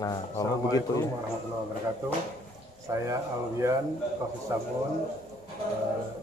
Nah, kalau begitu Assalamualaikum warahmatullahi wabarakatuh. Saya Alwian Taufiq Sabun,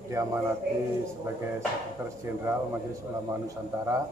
diamanati sebagai Sekretaris Jenderal Majelis Ulama Nusantara.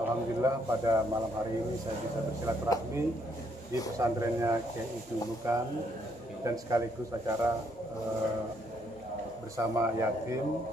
Alhamdulillah pada malam hari ini saya bisa bersilaturahmi di pesantrennya Kiai Dulukan dan sekaligus acara bersama yatim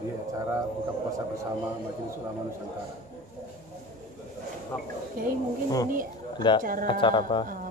di acara buka puasa bersama Majelis Ulama Nusantara. Oke, mungkin ini acara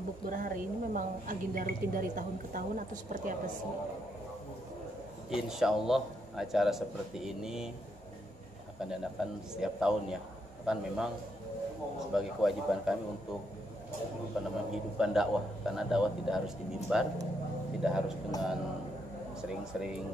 bukber hari ini memang agenda rutin dari tahun ke tahun atau seperti apa sih? Insya Allah acara seperti ini akan diadakan setiap tahun ya. Kan memang sebagai kewajiban kami untuk menghidupkan dakwah, karena dakwah tidak harus di mimbar, tidak harus dengan sering-sering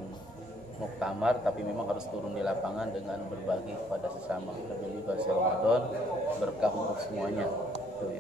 muktamar, tapi memang harus turun di lapangan dengan berbagi kepada sesama. Lebih bulan Ramadan berkah untuk semuanya. Itu ya.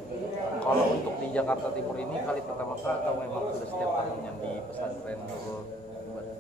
Kalau untuk di Jakarta Timur ini kali pertama kali atau memang sudah setiap tahunnya di pesantren Nurul?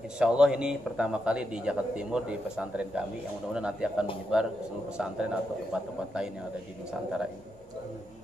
Insya Allah ini pertama kali di Jakarta Timur di pesantren kami, yang mudah-mudahan nanti akan menyebar ke seluruh pesantren atau tempat-tempat lain yang ada di Nusantara ini.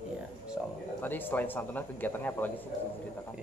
Iya, Insya Allah. Tadi selain santunan kegiatannya apa lagi sih bisa diceritakan?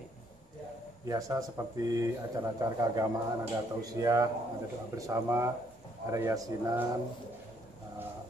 Biasa seperti acara-acara keagamaan, ada tausiah, ada doa bersama, ada yasinan,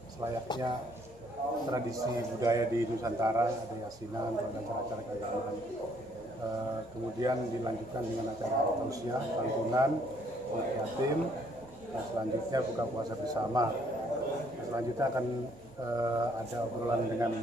selayaknya tradisi budaya di Nusantara, ada yasinan, ada acara-acara keagamaan. Kemudian dilanjutkan dengan acara tausiah, santunan untuk yatim, dan selanjutnya buka puasa bersama. Selanjutnya akan ada obrolan dengan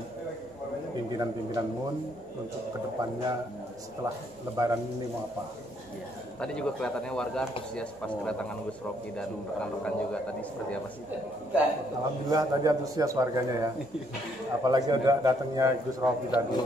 pimpinan-pimpinan MUN untuk kedepannya setelah Lebaran ini mau apa. Tadi juga kelihatannya warga antusias pas kedatangan Gus Rocky dan rekan-rekan juga tadi seperti apa sih? Alhamdulillah tadi antusias warganya ya. Apalagi ada datangnya Gus Rocky tadi,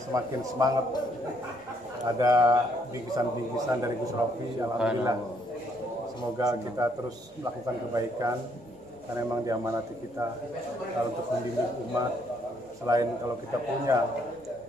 semakin semangat. Ada bingkisan-bingkisan dari Gus Rocky, alhamdulillah. Semoga kita terus melakukan kebaikan, karena memang diamanati kita untuk membimbing umat. Selain kalau kita punya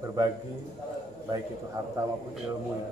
berbagi, baik itu harta maupun ilmu ya.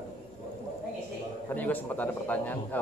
Tadi juga sempat ada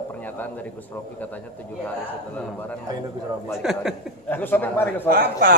pernyataan dari Gus Rocky, katanya 7 hari setelah Lebaran Ayo Gus Rocky. balik lagi. Gus Rocky kemarin Gus Rocky. Apa?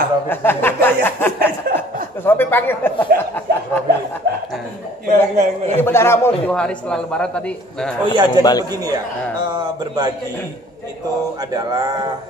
Gus Rocky panggil. Gus Rocky. Ini bendera mul. 7 hari setelah Lebaran tadi. Oh iya, jadi begini ya. Berbagi itu adalah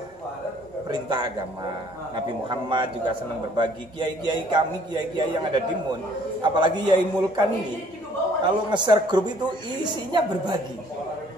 perintah agama. Nabi Muhammad juga senang berbagi. Kiai-kiai kami, kiai-kiai yang ada di MUN, apalagi Yai Mulkan ini, kalau nge-share grup itu isinya berbagi.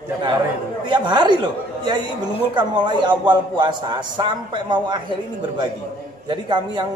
Tiap hari loh. Yai Mulkan mulai awal puasa sampai mau akhir ini berbagi. Jadi kami yang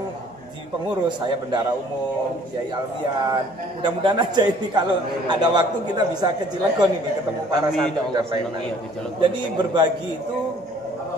di pengurus, saya bendara umum, Yai Alwian, mudah-mudahan aja ini kalau ada waktu kita bisa ke Cilegon ini ketemu para santri dan lain-lain. Jadi berbagi itu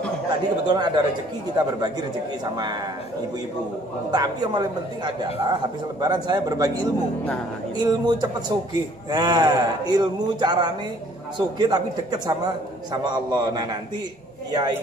tadi kebetulan ada rezeki, kita berbagi rezeki sama ibu-ibu. Tapi yang paling penting adalah habis Lebaran saya berbagi ilmu. Ilmu cepet sugih. Nah, ilmu carane sugih tapi deket sama Allah. Nah, nanti Yai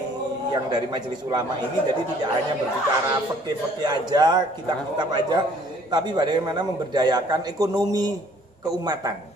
yang dari Majelis Ulama ini jadi tidak hanya berbicara fikih-fikih aja, kitab-kitab aja, tapi bagaimana memberdayakan ekonomi keumatan.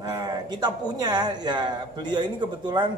Nah, kita punya ya, beliau ini kebetulan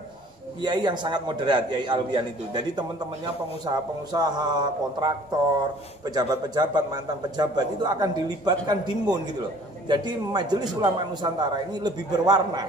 Kiai yang sangat moderat, Yai Alwian itu. Jadi teman-temannya pengusaha-pengusaha, kontraktor, pejabat-pejabat, mantan pejabat itu akan dilibatkan di MUN gitu loh. Jadi Majelis Ulama Nusantara ini lebih berwarna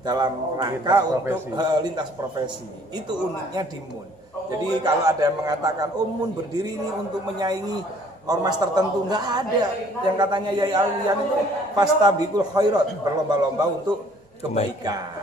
dalam rangka untuk lintas profesi. Itu uniknya di MUN. Jadi kalau ada yang mengatakan, oh MUN berdiri ini untuk menyaingi ormas tertentu, nggak ada. Yang katanya Yai Alwian itu fastabiqul khairat, berlomba-lomba untuk kebaikan.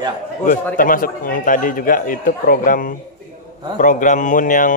Ya, Gus, termasuk tadi juga itu program MUN yang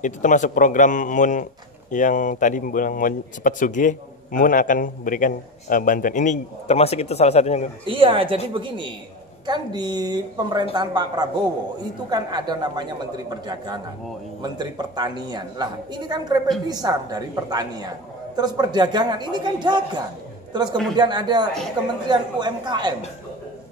itu termasuk program MUN yang tadi bilang mau cepat sugih, MUN akan berikan bantuan. Ini termasuk itu salah satunya. Iya, jadi begini, kan di pemerintahan Pak Prabowo itu kan ada namanya Menteri Perdagangan, Menteri Pertanian. Lah, ini kan kerepet pisang dari pertanian. Terus perdagangan, ini kan dagang. Terus kemudian ada Kementerian UMKM.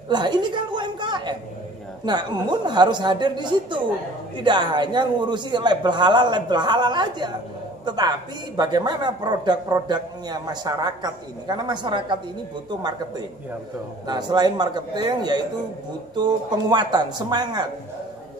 Lah ini kan UMKM. Nah, MUN harus hadir di situ. Tidak hanya ngurusi label halal aja. Tetapi bagaimana produk-produknya masyarakat ini? Karena masyarakat ini butuh marketing. Ya, betul. Nah, selain marketing yaitu butuh penguatan, semangat.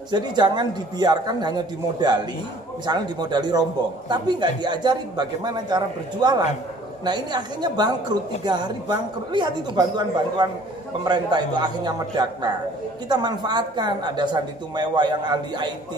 Jadi jangan dibiarkan hanya dimodali, misalnya dimodali rombong, tapi nggak diajari bagaimana cara berjualan. Nah ini akhirnya bangkrut, 3 hari bangkrut. Lihat itu bantuan-bantuan pemerintah itu akhirnya meledak. Nah kita manfaatkan, ada Sandi Tumewa yang ahli IT.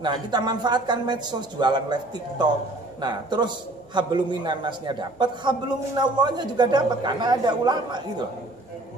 Nah kita manfaatkan medsos, jualan live TikTok. Nah terus habluminanasnya dapat, habluminallahnya juga dapat karena ada ulama gitu.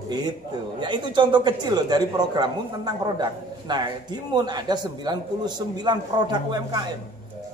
Itu, ya itu contoh kecil loh dari program MUN tentang produk. Nah di MUN ada 99 produk UMKM.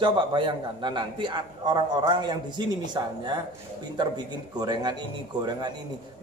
Coba bayangkan, nah nanti orang-orang yang di sini misalnya pinter bikin gorengan ini.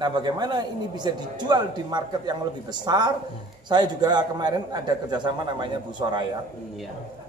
Nah bagaimana ini bisa dijual di market yang lebih besar? Saya juga kemarin ada kerjasama namanya Bu Soraya.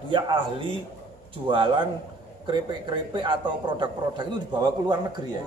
Dia ahli jualan keripik-keripik atau produk-produk itu dibawa ke luar negeri ya.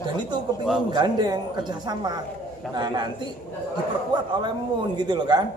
Dan itu kepingin gandeng kerjasama. Nah nanti diperkuat oleh MUN gitu loh kan.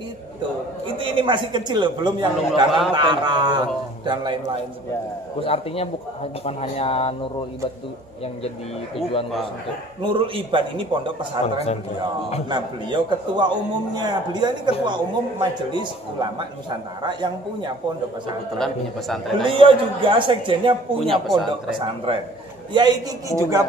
Itu ini masih kecil loh, belum yang tentara dan lain-lain seperti itu. Gus, artinya bukan hanya Nurul Ibad itu yang jadi tujuan Gus untuk Nurul Ibad ini pondok pesantren beliau. Nah beliau ketua umumnya, beliau ini ketua umum Majelis Ulama Nusantara yang punya pondok pesantren. Kebetulan punya pesantren. Beliau juga sekjennya punya pondok pesantren. Yai Kiki juga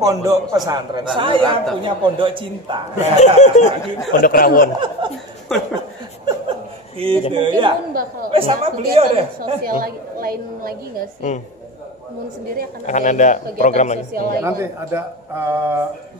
pondok pesantren. Saya punya pondok cinta. Pondok Rawon. Gitu mungkin ya. Mun bakal Sama beliau deh. sosial lain lagi nggak sih? Mun sendiri akan ada kegiatan program lagi. sosial lain. Nanti ada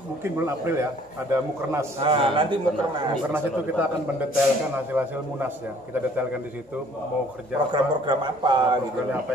mungkin bulan April ya, ada Mukernas. Nah, nanti Mukernas. Mukernas itu kita akan mendetailkan hasil-hasil Munas ya. Kita detailkan di situ mau kerja Program-program apa gitu. programnya apa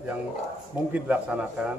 yang mungkin dilaksanakan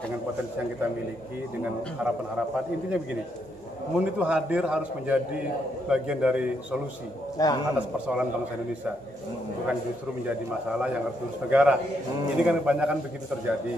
dengan potensi yang kita miliki, dengan harapan-harapan. Intinya begini, MUN itu hadir harus menjadi bagian dari solusi atas persoalan bangsa Indonesia, bukan justru menjadi masalah yang harus diurus negara. Ini kan kebanyakan begitu terjadi.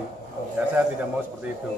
Ya saya tidak mau seperti itu,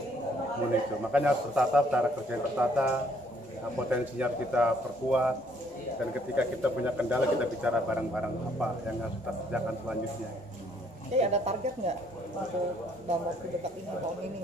MUN itu. Makanya harus tertata, cara kerja yang tertata, potensinya harus kita perkuat, dan ketika kita punya kendala kita bicara barang-barang apa yang harus kita kerjakan selanjutnya. Jadi ada target nggak untuk dalam waktu dekat ini tahun ini?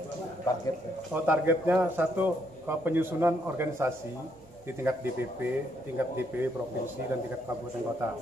Targetnya satu, penyusunan organisasi di tingkat DPP, tingkat DPW provinsi dan tingkat kabupaten kota.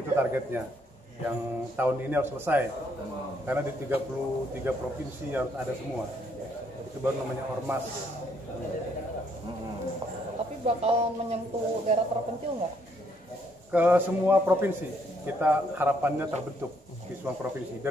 Itu targetnya. Yang tahun ini harus selesai. Karena di 33 provinsi harus ada semua. Itu baru namanya ormas. Tapi bakal menyentuh daerah terpencil nggak? Ke semua provinsi, kita harapannya terbentuk di semua provinsi.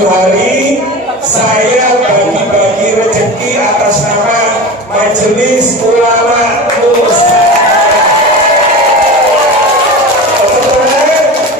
7 hari saya bagi-bagi rezeki atas nama Majelis Ulama Nusantara.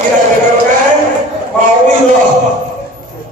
Kita dengarkan maulidah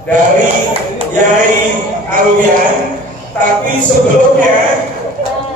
dari Yai Alwian. Tapi sebelumnya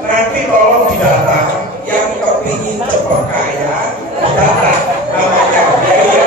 nanti tolong didatang yang kepingin cepat kaya, datang namanya biaya.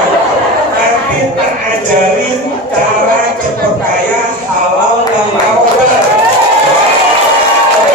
Nanti tak ajarin cara cepat kaya halal dan halal. Oke,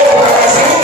terima kasih.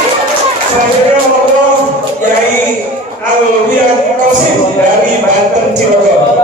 Selanjutnya Allah Yai Alwian Qasim dari Banten Cilegon.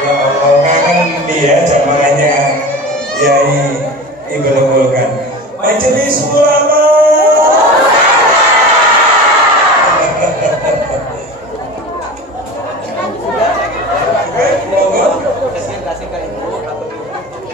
Ya Allah, kangen dia jamaahnya Yai Igul-Igulkan. Majelis Ulama.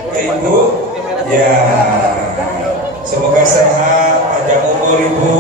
Ke Ibu, ya semoga sehat, panjang umur Ibu.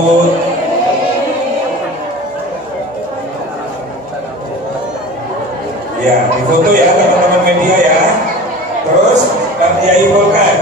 Ya, difoto ya teman-teman media ya. Terus Pak Yai Volkan,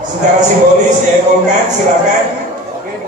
secara simbolis Yai Volkan, silakan.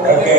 Oke.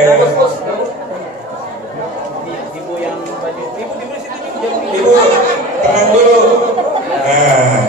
Ibu yang baju Ibu, tenang dulu. Nah,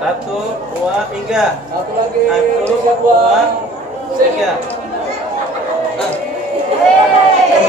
1, 2, 3. Satu lagi. 1, 2, 3.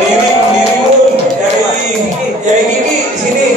pendiri pun Yai Gigi sini.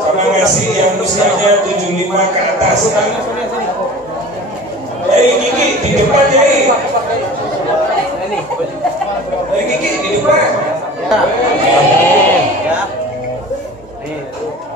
Sama ngasih yang usianya 75 ke atas kan. Yai Gigi di depan Yai. Yai Gigi di depan.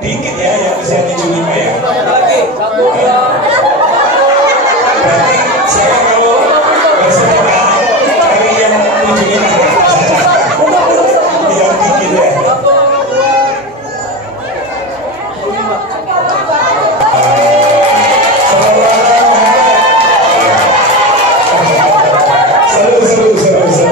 Dikit ya yang usianya 75 ya. Berarti saya kalau bersedekah cari yang 75 biar dikit ya.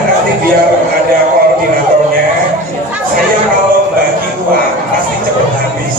Nanti biar ada koordinatornya. Saya kalau bagi uang pasti cepat habis.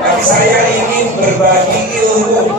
Tapi saya ingin berbagi ilmu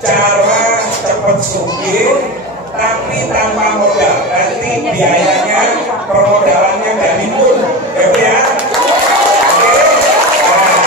cara cepat sugih tapi tanpa modal. Nanti biayanya permodalannya dari pun ya.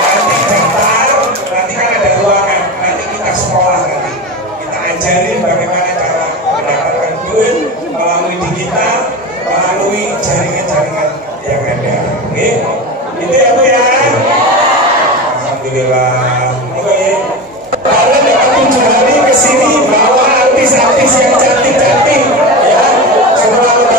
Nanti daftar, nanti kan ada ruangan. Nanti kita sekolah nanti. Kita ajarin bagaimana cara mendapatkan duit melalui digital, melalui jaringan